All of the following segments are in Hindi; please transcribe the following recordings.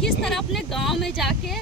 किस तरह अपने गांव में जाके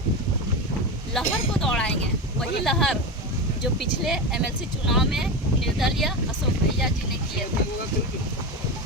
लहर को दौड़ाएंगे, वही लहर जो पिछले एमएलसी चुनाव में निर्दलीय अशोक भैया जी ने किए थे।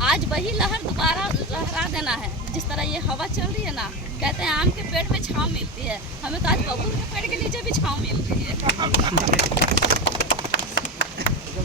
आज वही लहर दोबारा लहरा देना है। जिस तरह ये हवा चल रही है ना, कहते हैं आम के पेड़ में छांव मिलती है, हमें तो आज बबूल के पेड़ के नीचे भी छांव मिल रही है।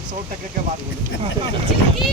100% के बात जिनकी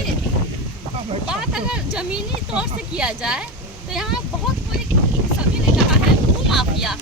बात अगर जमीनी तौर से किया जाए तो यहाँ बहुत कोई, सभी ने कहा है भू माफिया,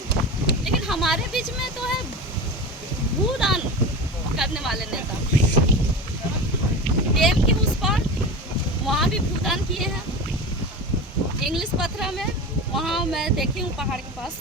लेकिन हमारे बीच में तो है भूदान करने वाले नेता। डैम के उस पार वहाँ भी भूदान किए हैं। इंग्लिश पथरा में वहाँ मैं देखी हूँ, पहाड़ के पास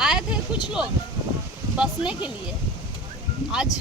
आए थे कुछ लोग बसने के लिए। आज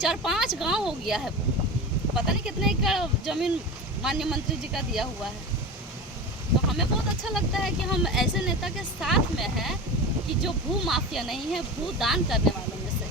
4-5 गांव हो गया है, पता नहीं कितने एकड़ जमीन माननीय मंत्री जी का दिया हुआ है। तो हमें बहुत अच्छा लगता है कि हम ऐसे नेता के साथ में हैं कि जो भू माफिया नहीं है, भू दान करने वालों में से।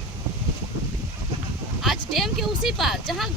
आज डैम के उसी पार जहाँ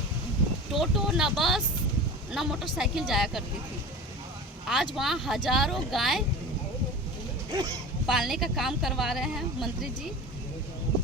टोटो न बस न मोटरसाइकिल जाया करती थी, आज वहाँ हजारों गाय पालने का काम करवा रहे हैं मंत्री जी।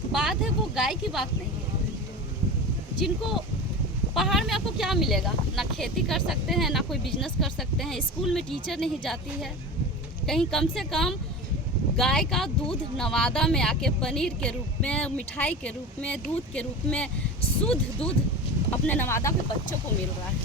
बात है वो गाय की बात नहीं है। जिनको पहाड़ में आपको क्या मिलेगा, ना खेती कर सकते हैं, ना कोई बिजनेस कर सकते हैं, स्कूल में टीचर नहीं जाती है, कहीं कम से कम गाय का दूध नवादा में आके पनीर के रूप में, मिठाई के रूप में, दूध के रूप में शुद्ध दूध अपने नवादा के बच्चों को मिल रहा है।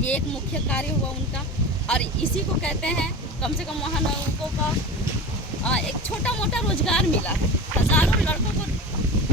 ये एक मुख्य कार्य हुआ उनका, और इसी को कहते हैं कम से कम वहाँ लोगों का एक छोटा मोटा रोजगार मिला है, हजारों लड़कों को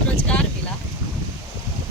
रोजगार मिला है।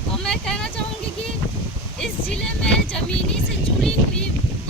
और मैं कहना चाहूँगी कि इस जिले में जमीनी से जुड़ी हुई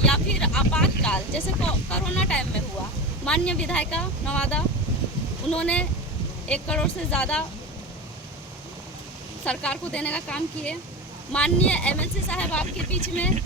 या फिर आपातकाल जैसे कोरोना टाइम में हुआ, माननीय विधायिका नवादा, उन्होंने 1 करोड़ से ज़्यादा सरकार को देने का काम किए। माननीय एमएलसी साहब आपके बीच में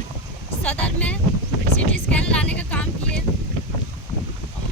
सदर में सिटी स्कैन लाने का काम किए।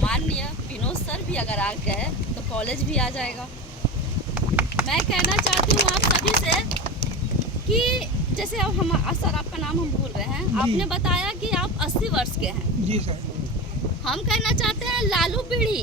माननीय विनोद सर भी अगर आ गए तो कॉलेज भी आ जाएगा। मैं कहना चाहती हूँ आप सभी से कि जैसे अब हम सर, आपका नाम हम भूल रहे हैं, आपने बताया कि आप 80 वर्ष के हैं। जी सर। हम कहना चाहते हैं लालू पीढ़ी,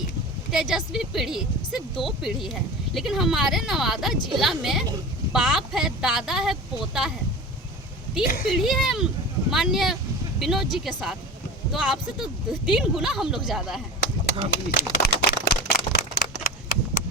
तेजस्वी पीढ़ी सिर्फ 2 पीढ़ी है, लेकिन हमारे नवादा जिला में बाप है, दादा है, पोता है, 3 पीढ़ी है माननीय विनोद जी के साथ। तो आपसे तो 3 गुना हम लोग ज़्यादा हैं।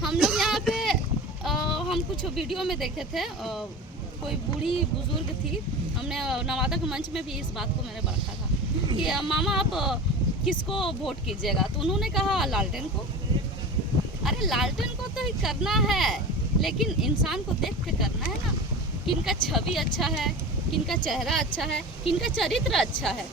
हम लोग यहाँ पे हम कुछ वीडियो में देखे थे, कोई बूढ़ी बुजुर्ग थी, हमने नवादा के मंच में भी इस बात को मैंने रखा था कि मामा आप किसको वोट कीजिएगा, तो उन्होंने कहा लालटेन को। अरे लालटेन को तो ही करना है, लेकिन इंसान को देख के करना है ना, किनका छवि अच्छा है, किनका चेहरा अच्छा है, किनका चरित्र अच्छा है।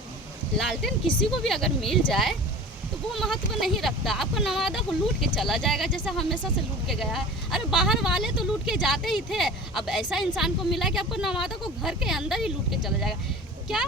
लालटेन किसी को भी अगर मिल जाए तो वो महत्व नहीं रखता। आपका नवादा को लूट के चला जाएगा जैसा हमेशा से लूट के गया है। अरे बाहर वाले तो लूट के जाते ही थे, अब ऐसा इंसान को मिला कि आपको नवादा को घर के अंदर ही लूट के चला जाएगा। क्या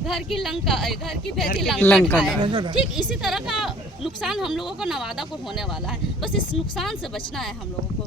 घर की लंका, घर की बेटी लंका है। ठीक इसी तरह का नुकसान हम लोगों को नवादा को होने वाला है। बस इस नुकसान से बचना है हम लोगों को,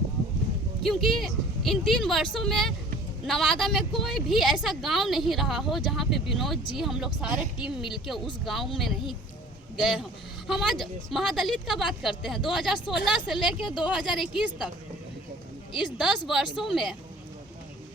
क्योंकि इन 3 वर्षों में नवादा में कोई भी ऐसा गांव नहीं रहा हो जहां पे विनोद जी, हम लोग सारे टीम मिलके उस गांव में नहीं गए हों। हम आज महादलित का बात करते हैं, 2016 से लेकर 2021 तक इस 10 वर्षों में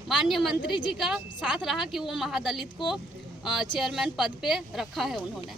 माननीय मंत्री जी का साथ रहा कि वो महादलित को चेयरमैन पद पे रखा है उन्होंने।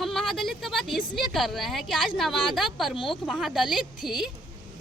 हम महादलित का बात इसलिए कर रहे हैं कि आज नवादा प्रमुख महादलित थी,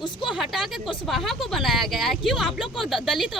उसको हटा के कुशवाहा को बनाया गया है। क्यों? आप लोग को दलित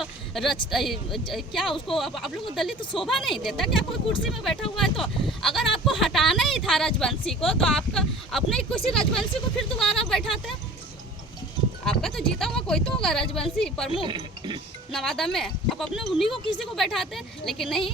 क्या उसको आप लोग को दलित शोभा नहीं देता क्या? कोई कुर्सी में बैठा हुआ है तो अगर आपको हटाना ही था राजवंशी को, तो आपका अपने ही किसी राजवंशी को फिर दोबारा बैठाते। आपका तो जीता हुआ कोई तो होगा राजवंशी प्रमुख नवादा में, आप अपने उन्हीं को किसी को बैठाते, लेकिन नहीं,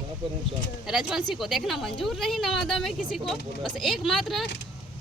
राजवंशी को देखना मंजूर नहीं नवादा में किसी को। बस एकमात्र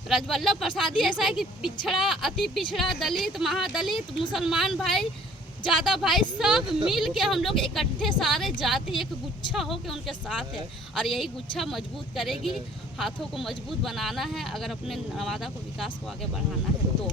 राजवल्लभ प्रसाद ही ऐसा है कि पिछड़ा, अति पिछड़ा, दलित, महादलित, मुसलमान भाई, जादा भाई सब मिल के हम लोग इकट्ठे सारे जाति एक गुच्छा हो के उनके साथ है, और यही गुच्छा मजबूत करेगी। हाथों को मजबूत बनाना है अगर अपने नवादा को, विकास को आगे बढ़ाना है। तो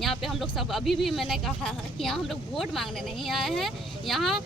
यहाँ पे हम लोग सब, अभी भी मैंने कहा है कि यहाँ हम लोग वोट मांगने नहीं आए हैं, यहाँ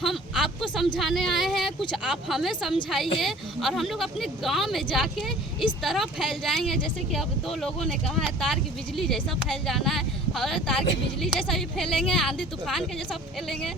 हम आपको समझाने आए हैं, कुछ आप हमें समझाइए, और हम लोग अपने गांव में जाके इस तरह फैल जाएंगे जैसे कि अब 2 लोगों ने कहा है तार की बिजली जैसा फैल जाना है। और तार की बिजली जैसा भी फैलेंगे, आंधी तूफान के जैसा फैलेंगे,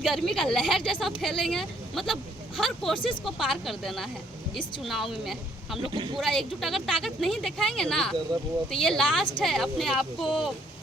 गर्मी का लहर जैसा फैलेंगे। मतलब हर कोशिश को पार कर देना है इस चुनाव में। हम लोग को पूरा एकजुट अगर ताकत नहीं दिखाएंगे ना, तो ये लास्ट है अपने आप को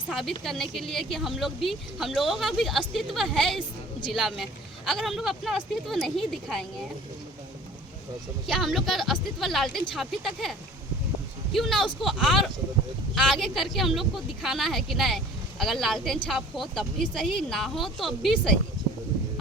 साबित करने के लिए कि हम लोगों का भी अस्तित्व है इस जिला में। अगर हम लोग अपना अस्तित्व नहीं दिखाएंगे, क्या हम लोग का अस्तित्व लालटेन छापी तक है? क्यों ना उसको और आगे करके हम लोग को दिखाना है कि नहीं, अगर लालटेन छाप हो तब भी सही, ना हो तो अब भी सही।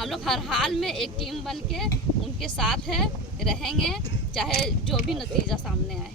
हम लोग हर हाल में एक टीम बन के उनके साथ है, रहेंगे, चाहे जो भी नतीजा सामने आए।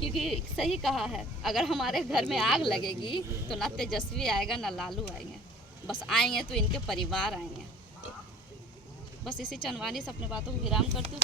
क्योंकि सही कहा है, अगर हमारे घर में आग लगेगी तो ना तेजस्वी आएगा ना लालू आएंगे, बस आएंगे तो इनके परिवार आएंगे। बस इसी चंदवानी से अपने बातों को विराम करती हूँ।